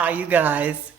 Hi, you guys.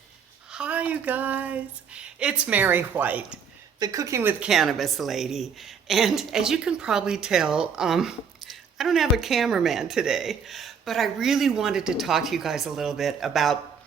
Hi, you guys. It's Mary White, the Cooking with Cannabis lady. And as you can probably tell, I don't have a cameraman today, but I really wanted to talk to you guys a little bit about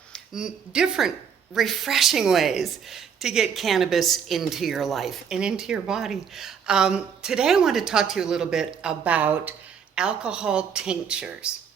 different refreshing ways to get cannabis into your life and into your body. Today I want to talk to you a little bit about alcohol tinctures.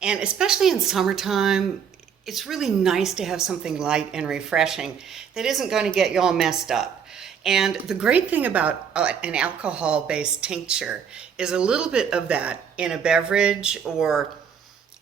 And especially in summertime, it's really nice to have something light and refreshing that isn't going to get you all messed up. And the great thing about an alcohol-based tincture is a little bit of that in a beverage or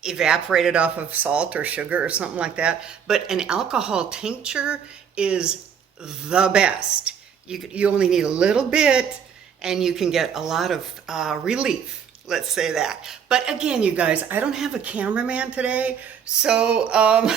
evaporated off of salt or sugar or something like that. But an alcohol tincture is the best. You only need a little bit and you can get a lot of relief. Let's say that. But again, you guys, I don't have a cameraman today, so I'm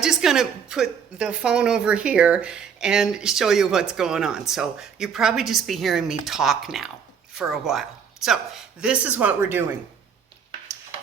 just going to put the phone over here and show you what's going on. So you'll probably just be hearing me talk now for a while. So this is what we're doing.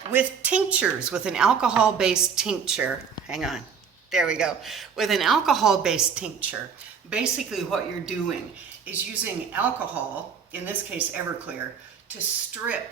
With tinctures, with an alcohol-based tincture, hang on, there we go. With an alcohol-based tincture, basically what you're doing is using alcohol, in this case Everclear, to strip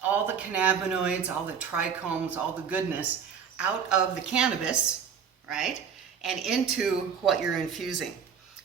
all the cannabinoids, all the trichomes, all the goodness out of the cannabis, right? And into what you're infusing.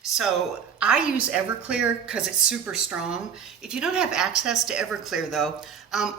So I use Everclear because it's super strong. If you don't have access to Everclear though,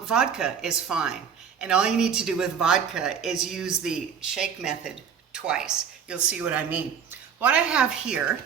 vodka is fine. And all you need to do with vodka is use the shake method twice. You'll see what I mean. What I have here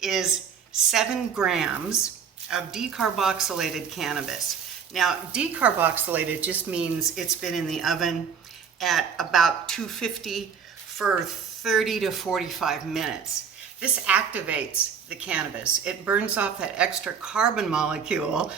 is 7 grams of decarboxylated cannabis. Now, decarboxylated just means it's been in the oven at about 250 for 30 to 45 minutes. This activates the cannabis. It burns off that extra carbon molecule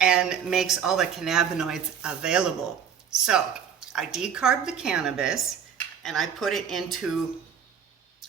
and makes all the cannabinoids available. So, I decarb the cannabis and I put it into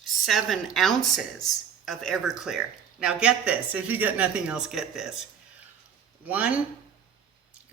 7 ounces of Everclear. Now get this, if you get nothing else, get this. 1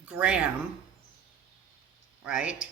gram, right,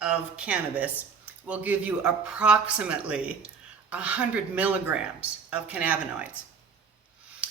of cannabis will give you approximately 100 milligrams of cannabinoids.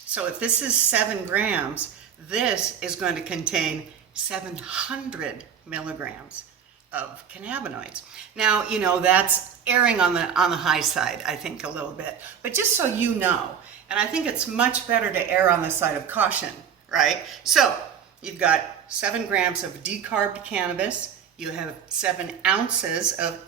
So if this is 7 grams, this is going to contain 700 milligrams of cannabinoids. Now, you know, that's erring on the high side, I think, a little bit. But just so you know, and I think it's much better to err on the side of caution, right? So you've got 7 grams of decarbed cannabis. You have 7 ounces of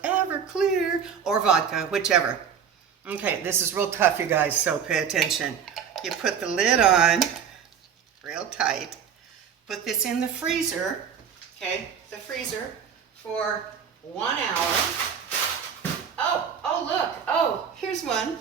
Everclear or vodka, whichever. Okay, this is real tough, you guys, so pay attention. You put the lid on real tight. Put this in the freezer, okay, the freezer for 1 hour. Oh, look, here's one.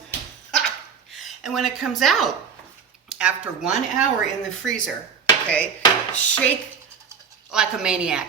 And when it comes out, after 1 hour in the freezer, okay, shake like a maniac.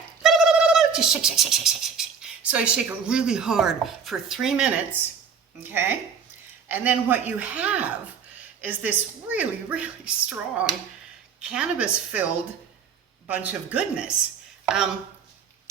Just shake, shake, shake, shake, shake, shake, shake. So I shake it really hard for 3 minutes, okay? And then what you have is this really, really strong cannabis-filled bunch of goodness. And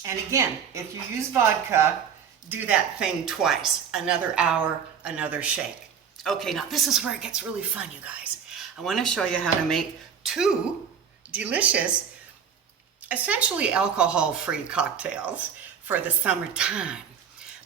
again, if you use vodka, do that thing twice. Another hour, another shake. Okay, now this is where it gets really fun, you guys. I want to show you how to make 2 delicious, essentially alcohol-free cocktails for the summertime.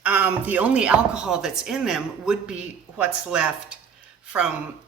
The only alcohol that's in them would be what's left from,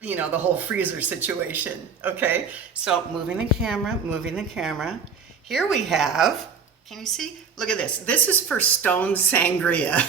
you know, the whole freezer situation, okay? So moving the camera. Here we have, can you see? Look at this. This is for Stone Sangria.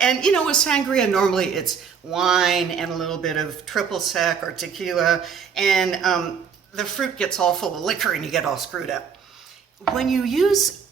And you know, with sangria, normally it's wine and a little bit of triple sec or tequila, and the fruit gets all full of liquor and you get all screwed up. When you use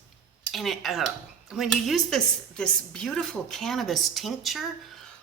this beautiful cannabis tincture,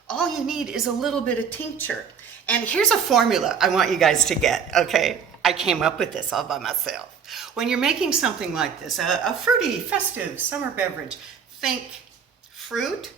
all you need is a little bit of tincture. And here's a formula I want you guys to get, okay? I came up with this all by myself. When you're making something like this, a fruity, festive summer beverage, think fruit,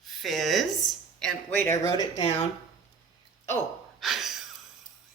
fizz, and wait, I wrote it down. Oh,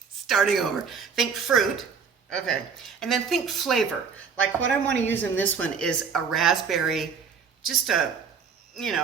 starting over. Think fruit, Okay, and then think flavor. Like what I want to use in this one is a raspberry, just a,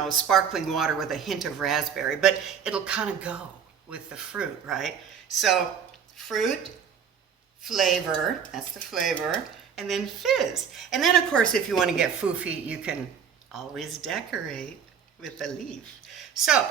sparkling water with a hint of raspberry, but it'll kind of go with the fruit, right? So fruit, flavor, that's the flavor, and then fizz. And then of course, if you want to get foofy, you can always decorate with a leaf. So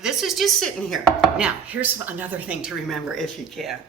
this is just sitting here. Now, here's another thing to remember if you can.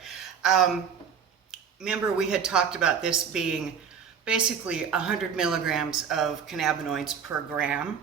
Remember we had talked about this being basically 100 milligrams of cannabinoids per gram,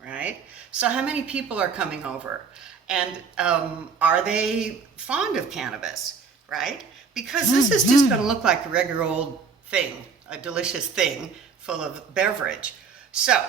right? So how many people are coming over? And are they fond of cannabis, right? Because this is just going to look like a regular old thing, a delicious thing full of beverage. So,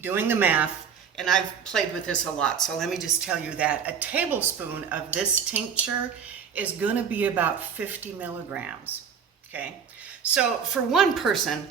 doing the math, and I've played with this a lot, so let me just tell you that a tablespoon of this tincture is going to be about 50 milligrams, okay? So for one person,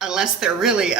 unless they're really,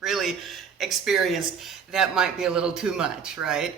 really experienced, that might be a little too much, right?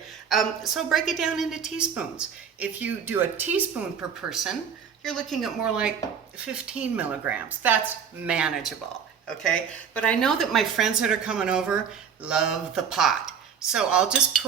So break it down into teaspoons. If you do a teaspoon per person, you're looking at more like 15 milligrams. That's manageable, okay? But I know that my friends that are coming over love the pot. So I'll just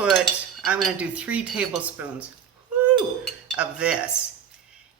I'm gonna do 3 tablespoons of this.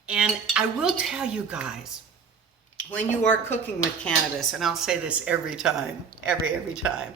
And I will tell you guys, when you are cooking with cannabis, and I'll say this every time, every time,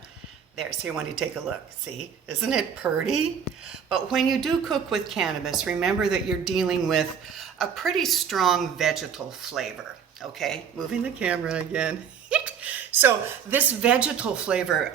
there, so you want to take a look. See, isn't it pretty? But when you do cook with cannabis, remember that you're dealing with a pretty strong vegetal flavor, okay? Moving the camera again. So this vegetal flavor,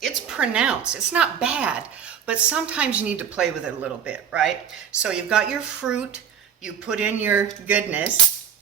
it's pronounced. It's not bad, but sometimes you need to play with it a little bit, right? So you've got your fruit, you put in your goodness,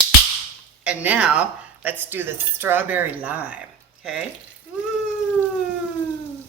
and now let's do the strawberry lime, okay? Ooh,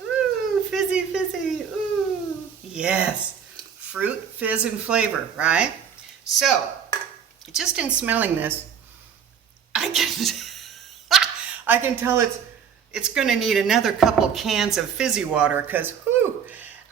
ooh, fizzy, fizzy, ooh. Yes, fruit, fizz, and flavor, right? So, just in smelling this, I can tell it's going to need another couple cans of fizzy water because,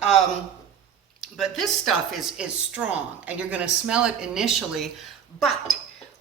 but this stuff is strong and you're going to smell it initially. But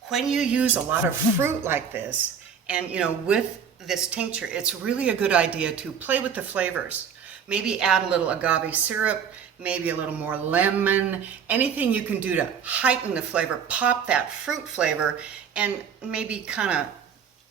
when you use a lot of fruit like this and, with this tincture, it's really a good idea to play with the flavors. Maybe add a little agave syrup, maybe a little more lemon, anything you can do to heighten the flavor, pop that fruit flavor, and maybe kind of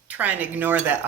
try and ignore the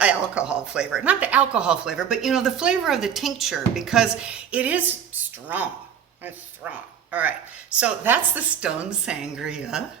alcohol flavor. Not the alcohol flavor, but the flavor of the tincture, because it is strong. It's strong. All right, so that's the stone sangria.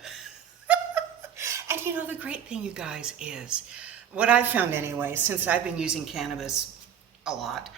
And the great thing, you guys, is what I found anyway, since I've been using cannabis a lot,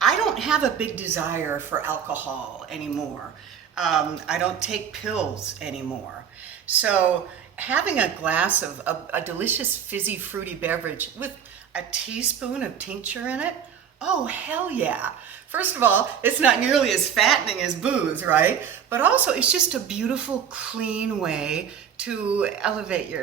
I don't have a big desire for alcohol anymore. I don't take pills anymore. So having a glass of a delicious fizzy fruity beverage with a teaspoon of tincture in it, oh hell yeah. First of all, it's not nearly as fattening as booze, right? But also it's just a beautiful, clean way to elevate your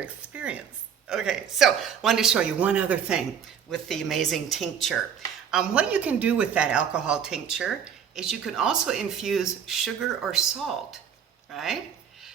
experience. Okay, so I wanted to show you one other thing with the amazing tincture. What you can do with that alcohol tincture is you can also infuse sugar or salt, right?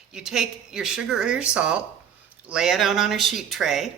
You take your sugar or your salt, lay it out on a sheet tray,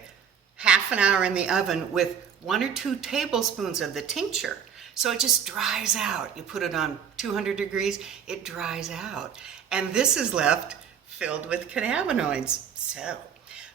half an hour in the oven with 1 or 2 tablespoons of the tincture. So it just dries out. You put it on 200 degrees, it dries out. And this is left filled with cannabinoids. So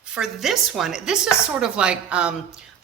for this one, this is sort of like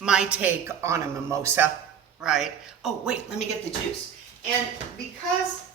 my take on a mimosa, right? Oh, wait, let me get the juice. And because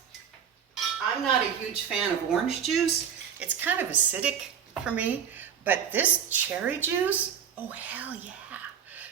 I'm not a huge fan of orange juice, it's kind of acidic for me, but this cherry juice, oh, hell yeah.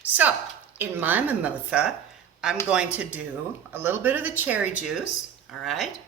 So in my mimosa, I'm going to do a little bit of the cherry juice, all right?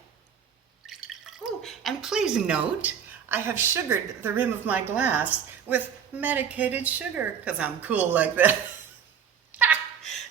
Ooh, and please note, I have sugared the rim of my glass with medicated sugar because I'm cool like that.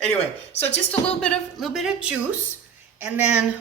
Anyway, so just a little bit of juice, and then,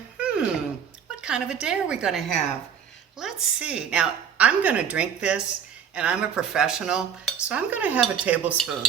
what kind of a day are we going to have? Let's see. Now, I'm going to drink this, and I'm a professional, so I'm going to have a tablespoon.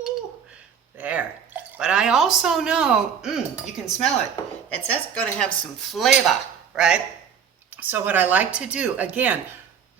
Ooh, there. But I also know, you can smell it. It's just going to have some flavor, right? So what I like to do, again,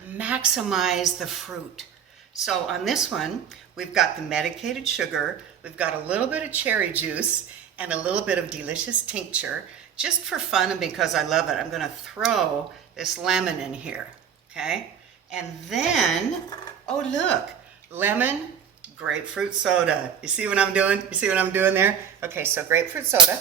maximize the fruit. So on this one, we've got the medicated sugar, we've got a little bit of cherry juice, and a little bit of delicious tincture. Just for fun and because I love it, I'm gonna throw this lemon in here, okay? And then, oh look, lemon, grapefruit soda. You see what I'm doing? You see what I'm doing there? Okay, so grapefruit soda,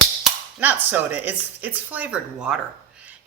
not soda, it's flavored water.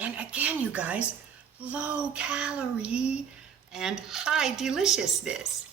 And again, you guys, low calorie and high deliciousness.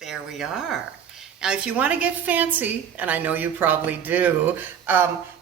There we are. Now, if you want to get fancy, and I know you probably do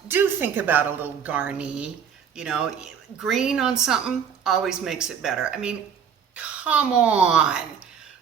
think about a little garni. You know, green on something always makes it better. I mean, come on.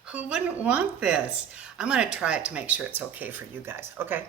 Who wouldn't want this? I'm going to try it to make sure it's okay for you guys. Okay?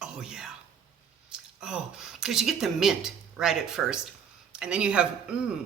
Oh, yeah. Oh, because you get the mint right at first. And then you have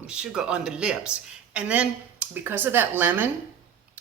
sugar on the lips. And then because of that lemon,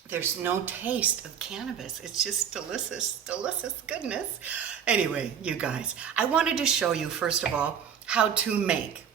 there's no taste of cannabis. It's just delicious, delicious goodness. Anyway, you guys, I wanted to show you, first of all, how to make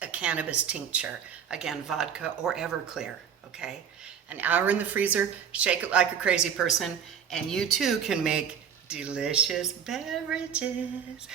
a cannabis tincture. Again, vodka or Everclear, okay? An hour in the freezer, shake it like a crazy person, and you too can make delicious beverages.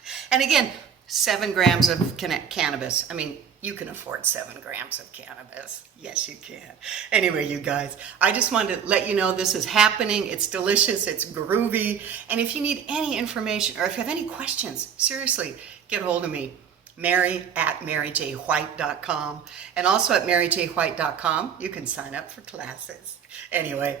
And again, 7 grams of cannabis. I mean, you can afford 7 grams of cannabis. Yes, you can. Anyway, you guys, I just wanted to let you know this is happening. It's delicious. It's groovy. And if you need any information or if you have any questions, seriously, get a hold of me. Mary@maryjwhite.com. And also at maryjwhite.com, you can sign up for classes. Anyway,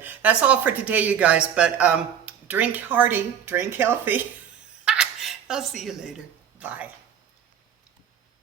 that's all for today, you guys. But drink hearty, drink healthy. I'll see you later. Bye.